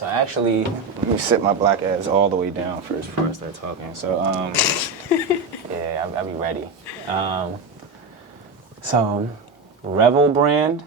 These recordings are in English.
So actually, let me sit my black ass all the way down first before I start talking. So, yeah, I'll be ready. So, Revel brand.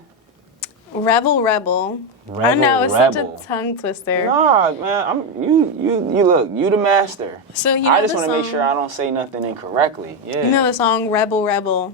Rebel. I know, it's such a tongue twister. Nah, man, you look, you the master. So you know I just want to make sure I don't say nothing incorrectly. Yeah. You know the song Rebel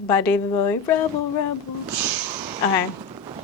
by David Bowie? Rebel. Okay.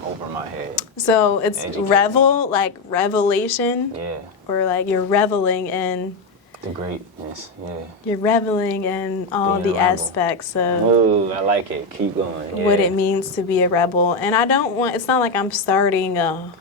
Over my head. So it's revel, like revelation. Yeah. Or like you're reveling in the greatness, yeah. You're reveling in all the aspects of ooh, I like it. Keep going. Yeah. What it means to be a rebel. And I don't want, it's not like I'm starting a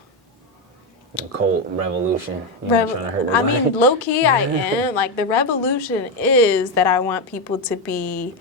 cult revolution. Trying to hurt nobody. I mean, low key I am. Like the revolution is that I want people to be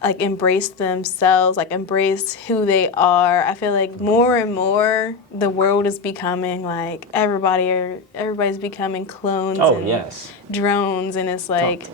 like embrace themselves, like embrace who they are. I feel like more and more the world is becoming like everybody's becoming clones and drones, and it's like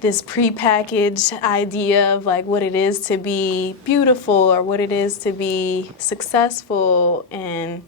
this prepackaged idea of like what it is to be beautiful or what it is to be successful, and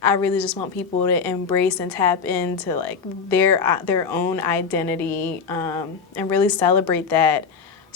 I really just want people to embrace and tap into like their own identity and really celebrate that.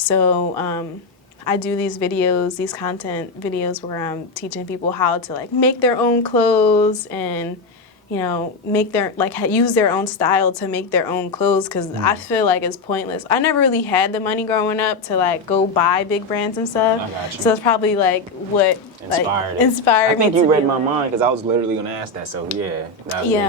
So I do these videos, these content videos where I'm teaching people how to like make their own clothes and, you know, make their, like use their own style to make their own clothes, because I feel like it's pointless. I never really had the money growing up to like go buy big brands and stuff. I got you. So it's probably like what inspired me. I think you read my mind, because I was literally going to ask that. So yeah, that was the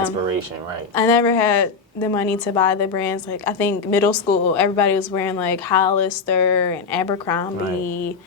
inspiration, right? I never had the money to buy the brands. Like I think middle school, everybody was wearing like Hollister and Abercrombie. Right.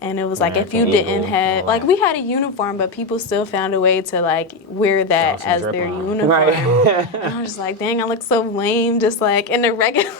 And it was like if you didn't have, like we had a uniform, but people still found a way to like wear that as their uniform. Right. And I was just like, dang, I look so lame just like in the regular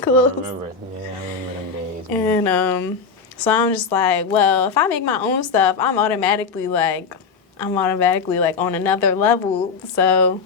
clothes. I remember them days. Man. And so I'm just like, well, if I make my own stuff, I'm automatically like on another level. So,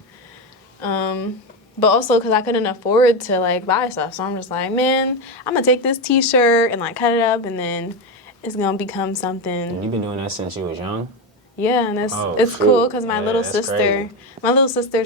but also because I couldn't afford to like buy stuff, so I'm just like, man, I'm gonna take this T-shirt and like cut it up, and then it's gonna become something. And you've been doing that since you was young? Yeah, and it's cool because my little sister,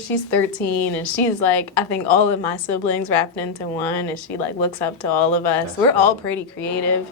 she's 13, and she's like, I think all of my siblings wrapped into one, and she like looks up to all of us. We're all pretty creative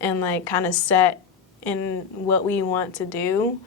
and like kind of set in what we want to do,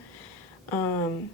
and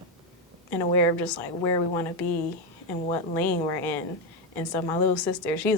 aware of just like where we want to be and what lane we're in. And so my little sister, she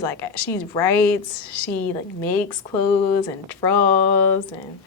writes, she like makes clothes and draws, and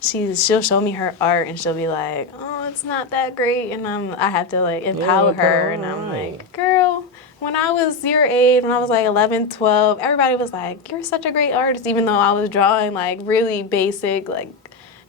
she'll show me her art, and she'll be like, oh, it's not that great, and I have to like empower her, and I'm like, girl, when I was your age, when I was like 11, 12, everybody was like, you're such a great artist, even though I was drawing like really basic, like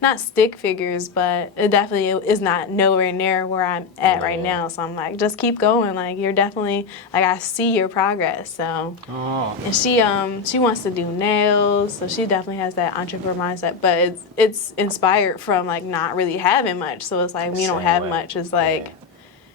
not stick figures, but it definitely is not nowhere near where I'm at right now. So I'm like, just keep going. Like you're definitely, like I see your progress. So, and she wants to do nails, so she definitely has that entrepreneur mindset. But it's inspired from like not really having much. So it's like when you don't have much, it's like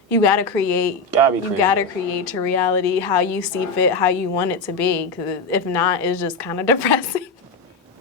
you gotta create. You gotta create your reality how you see fit, how you want it to be. Because if not, it's just kind of depressing.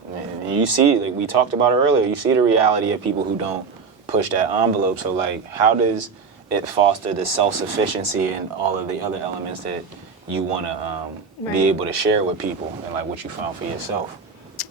And you see, like we talked about it earlier, you see the reality of people who don't push that envelope. So like, how does it foster the self-sufficiency and all of the other elements that you want to be able to share with people, and like what you found for yourself?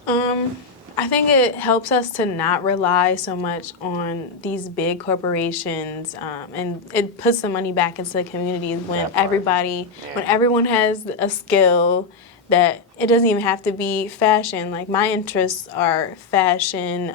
I think it helps us to not rely so much on these big corporations, and it puts the money back into the communities when when everyone has a skill, that it doesn't even have to be fashion. Like my interests are fashion,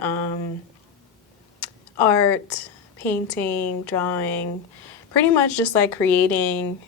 art, painting, drawing, pretty much just like creating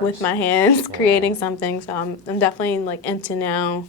with my hands, creating something. So I'm definitely like into now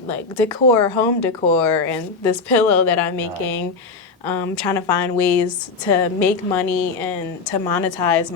like decor, home decor, and this pillow that I'm making. Trying to find ways to make money and to monetize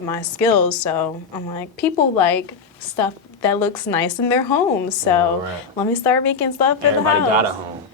my skills. So I'm like, people like stuff that looks nice in their homes. So let me start making stuff in the house. Everybody got a home.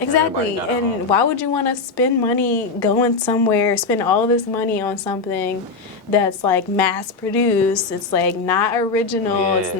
Exactly. And why would you want to spend money going somewhere, spend all this money on something that's like mass produced? It's like not original. It's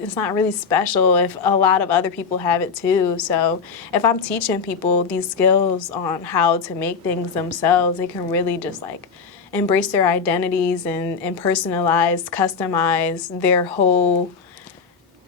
it's not really special if a lot of other people have it too. So if I'm teaching people these skills on how to make things themselves, they can really just like embrace their identities and personalize, customize their whole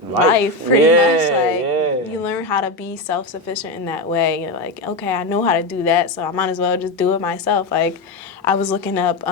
life pretty much. Like you learn how to be self-sufficient in that way. You're like, okay, I know how to do that, so I might as well just do it myself. Like I was looking up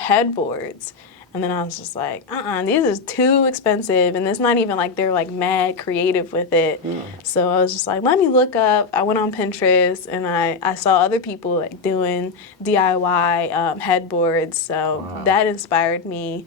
headboards. And then I was just like, these are too expensive. And it's not even like they're like mad creative with it. So I was just like, let me look up. I went on Pinterest and I saw other people like doing DIY headboards. So that inspired me.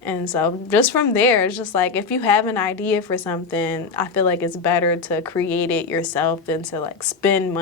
And so just from there, it's just like if you have an idea for something, I feel like it's better to create it yourself than to like spend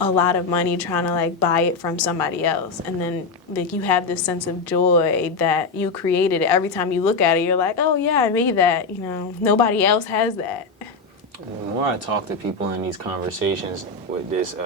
a lot of money trying to like buy it from somebody else. And then like you have this sense of joy that you created it. Every time you look at it, you're like, oh yeah, I made that. You know, nobody else has that. The more I talk to people in these conversations with this,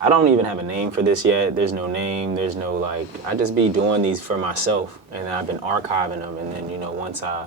I don't even have a name for this yet. There's no name. There's no like, I just be doing these for myself and I've been archiving them. And then, you know, once I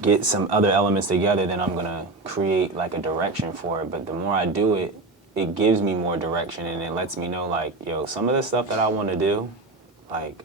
get some other elements together, then I'm going to create like a direction for it. But the more I do it, it gives me more direction and it lets me know like, yo, some of the stuff that I want to do, like,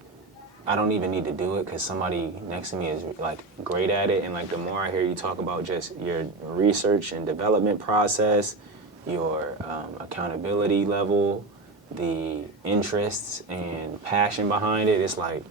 I don't even need to do it because somebody next to me is like great at it. And like the more I hear you talk about just your research and development process, your accountability level, the interests and passion behind it, it's like,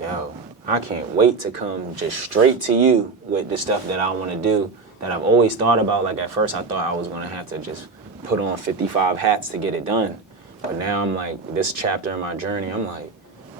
yo, I can't wait to come just straight to you with the stuff that I want to do that I've always thought about. Like at first I thought I was going to have to just put on 55 hats to get it done. But now I'm like, this chapter in my journey, I'm like,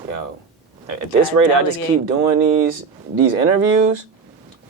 yo, at this rate, I just keep doing these interviews.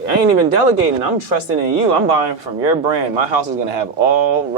I ain't even delegating. I'm trusting in you. I'm buying from your brand. My house is going to have all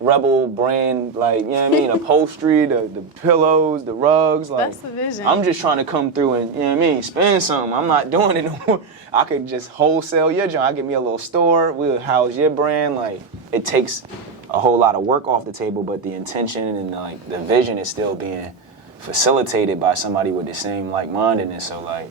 Rebel brand, like, you know what I mean? Upholstery, the pillows, the rugs. Like, that's the vision. I'm just trying to come through and, you know what I mean, spend something. I'm not doing it no more. I could just wholesale your joint. I get me a little store. We'll house your brand. Like, it takes a whole lot of work off the table, but the intention and like the vision is still being facilitated by somebody with the same like-mindedness. So like,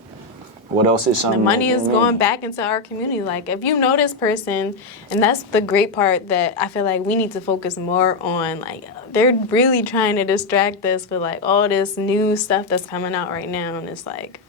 what else is something? The money is going back into our community. Like if you know this person, and that's the great part that I feel like we need to focus more on. Like they're really trying to distract us with like all this new stuff that's coming out right now, and it's like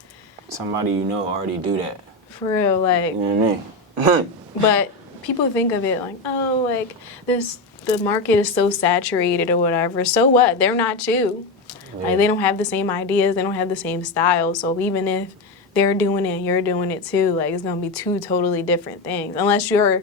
somebody you know already do that. For real, like. You know what I mean? But people think of it like, oh, like the market is so saturated or whatever. So what? They're not you. Yeah. Like they don't have the same ideas. They don't have the same style. So even if they're doing it and you're doing it too, like it's gonna be two totally different things. Unless you're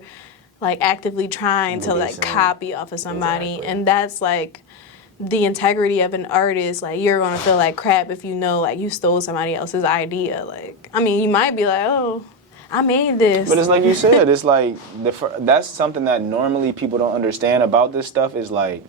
like actively trying to like copy off of somebody. Exactly. And that's like the integrity of an artist. Like you're gonna feel like crap if you know like you stole somebody else's idea. Like I mean, you might be like, oh, I made this. But it's like you said, it's like, that's something that normally people don't understand about this stuff is like,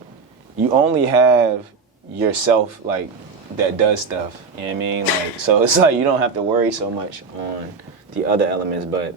you only have yourself like that does stuff, you know what I mean? Like, so it's like you don't have to worry so much on the other elements, but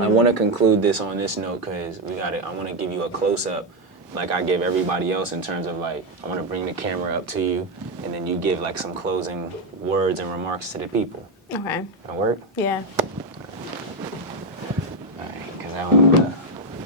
I want to conclude this on this note because I want to give you a close-up like I give everybody else in terms of like, I want to bring the camera up to you and then you give like some closing words and remarks to the people. Okay. That work? Yeah.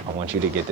I want you to get this.